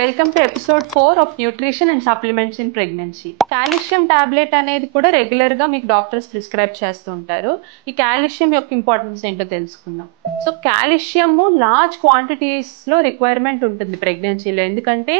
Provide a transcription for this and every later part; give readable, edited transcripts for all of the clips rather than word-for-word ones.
Welcome to episode 4 of nutrition and supplements in pregnancy. Calcium tablet అనేది కూడా రెగ్యులర్గా మీకు డాక్టర్స్ ప్రిస్క్రైబ్ చేస్తూ ఉంటారు. ఈ కాల్షియం యొక్క ఇంపార్టెన్స్ ఏంటో తెలుసుకుందాం. సో కాల్షియము లార్జ్ క్వాంటిటీస్లో రిక్వైర్మెంట్ ఉంటుంది ప్రెగ్నెన్సీలో, ఎందుకంటే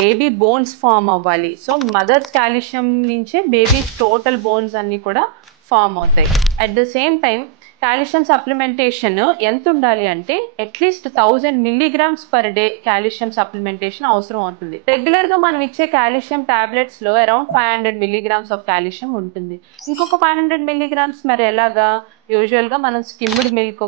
బేబీ బోన్స్ ఫామ్ అవ్వాలి. సో మదర్స్ కాల్షియం నుంచే బేబీ టోటల్ బోన్స్ అన్నీ కూడా ఫామ్ అవుతాయి. At the same time calcium supplementation ఎంత ఉండాలి అంటే at least 1000 milligrams per day calcium supplementation అవసరం అవుతుంది. రెగ్యులర్గా మనం ఇచ్చే కాల్షియం టాబ్లెట్స్లో అరౌండ్ 500 milligrams ఆఫ్ కాల్షియం ఉంటుంది. ఇంకొక 500 milligrams మరి ఎలాగా? యూజువల్గా మనం స్కిమ్డ్ మిల్క్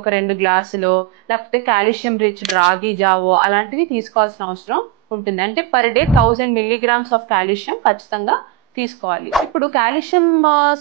ఒక 2 గ్లాసులు, లేకపోతే కాల్షియం రిచ్ రాగి జావో అలాంటివి తీసుకోవాల్సిన అవసరం ఉంటుంది. అంటే per day 1000 milligrams of calcium ఖచ్చితంగా తీసుకోవాలి. ఇప్పుడు కాల్షియం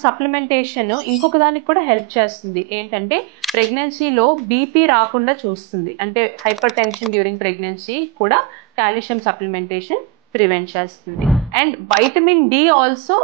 సప్లిమెంటేషన్ ఇంకొక దానికి కూడా హెల్ప్ చేస్తుంది. ఏంటంటే ప్రెగ్నెన్సీలో బీపీ రాకుండా చూస్తుంది. అంటే హైపర్ టెన్షన్ డ్యూరింగ్ ప్రెగ్నెన్సీ కూడా కాల్షియం సప్లిమెంటేషన్ ప్రివెంట్ చేస్తుంది. And vitamin D also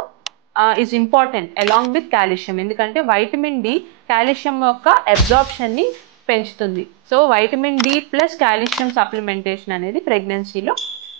is important along with calcium, ఎందుకంటే వైటమిన్ డి కాల్షియం యొక్క అబ్జార్ప్షన్ని పెంచుతుంది. So vitamin D plus calcium supplementation అనేది ప్రెగ్నెన్సీలో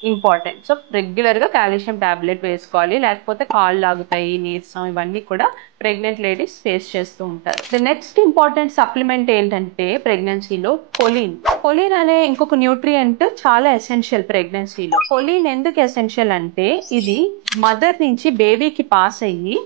ఇంపార్టెంట్. సో రెగ్యులర్గా కాల్షియం టాబ్లెట్ వేసుకోవాలి, లేకపోతే కాళ్ళు లాగుతాయి, నీరసం, ఇవన్నీ కూడా ప్రెగ్నెంట్ లేడీస్ ఫేస్ చేస్తూ ఉంటారు. ద నెక్స్ట్ ఇంపార్టెంట్ సప్లిమెంట్ ఏంటంటే ప్రెగ్నెన్సీలో కొలిన్. కొలిన్ అనే ఇంకొక న్యూట్రియంట్ చాలా ఎసెన్షియల్ ప్రెగ్నెన్సీలో. కొలిన్ ఎందుకు ఎసెన్షియల్ అంటే ఇది మదర్ నుంచి బేబీకి పాస్ అయ్యి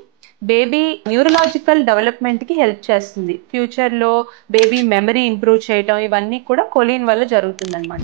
బేబీ న్యూరలాజికల్ డెవలప్మెంట్కి హెల్ప్ చేస్తుంది. ఫ్యూచర్లో బేబీ మెమరీ ఇంప్రూవ్ చేయడం ఇవన్నీ కూడా కొలిన్ వల్ల జరుగుతుంది అనమాట.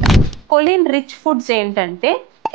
కొలిన్ రిచ్ ఫుడ్స్ ఏంటంటే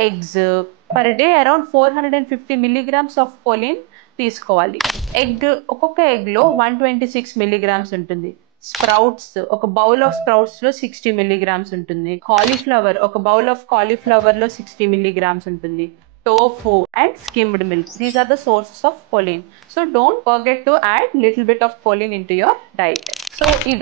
eggs, per day around 450 milligrams of choline తీసుకోవాలి. ఎగ్, ఒక్కొక్క ఎగ్లో 126 milligrams ఉంటుంది. స్ప్రౌట్స్, ఒక బౌల్ ఆఫ్ స్ప్రౌట్స్లో 60 milligrams ఉంటుంది. కాలీఫ్లవర్, ఒక బౌల్ ఆఫ్ కాలీఫ్లవర్లో 60 milligrams ఉంటుంది. Tofu and skimmed milk. These are the sources of choline. So don't forget to add little bit of choline into your diet. So ఈ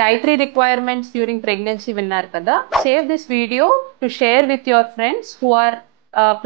dietary requirements during pregnancy విన్నారు కదా. Save this video to share with your friends who are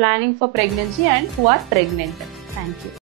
planning for pregnancy and who are pregnant. Thank you.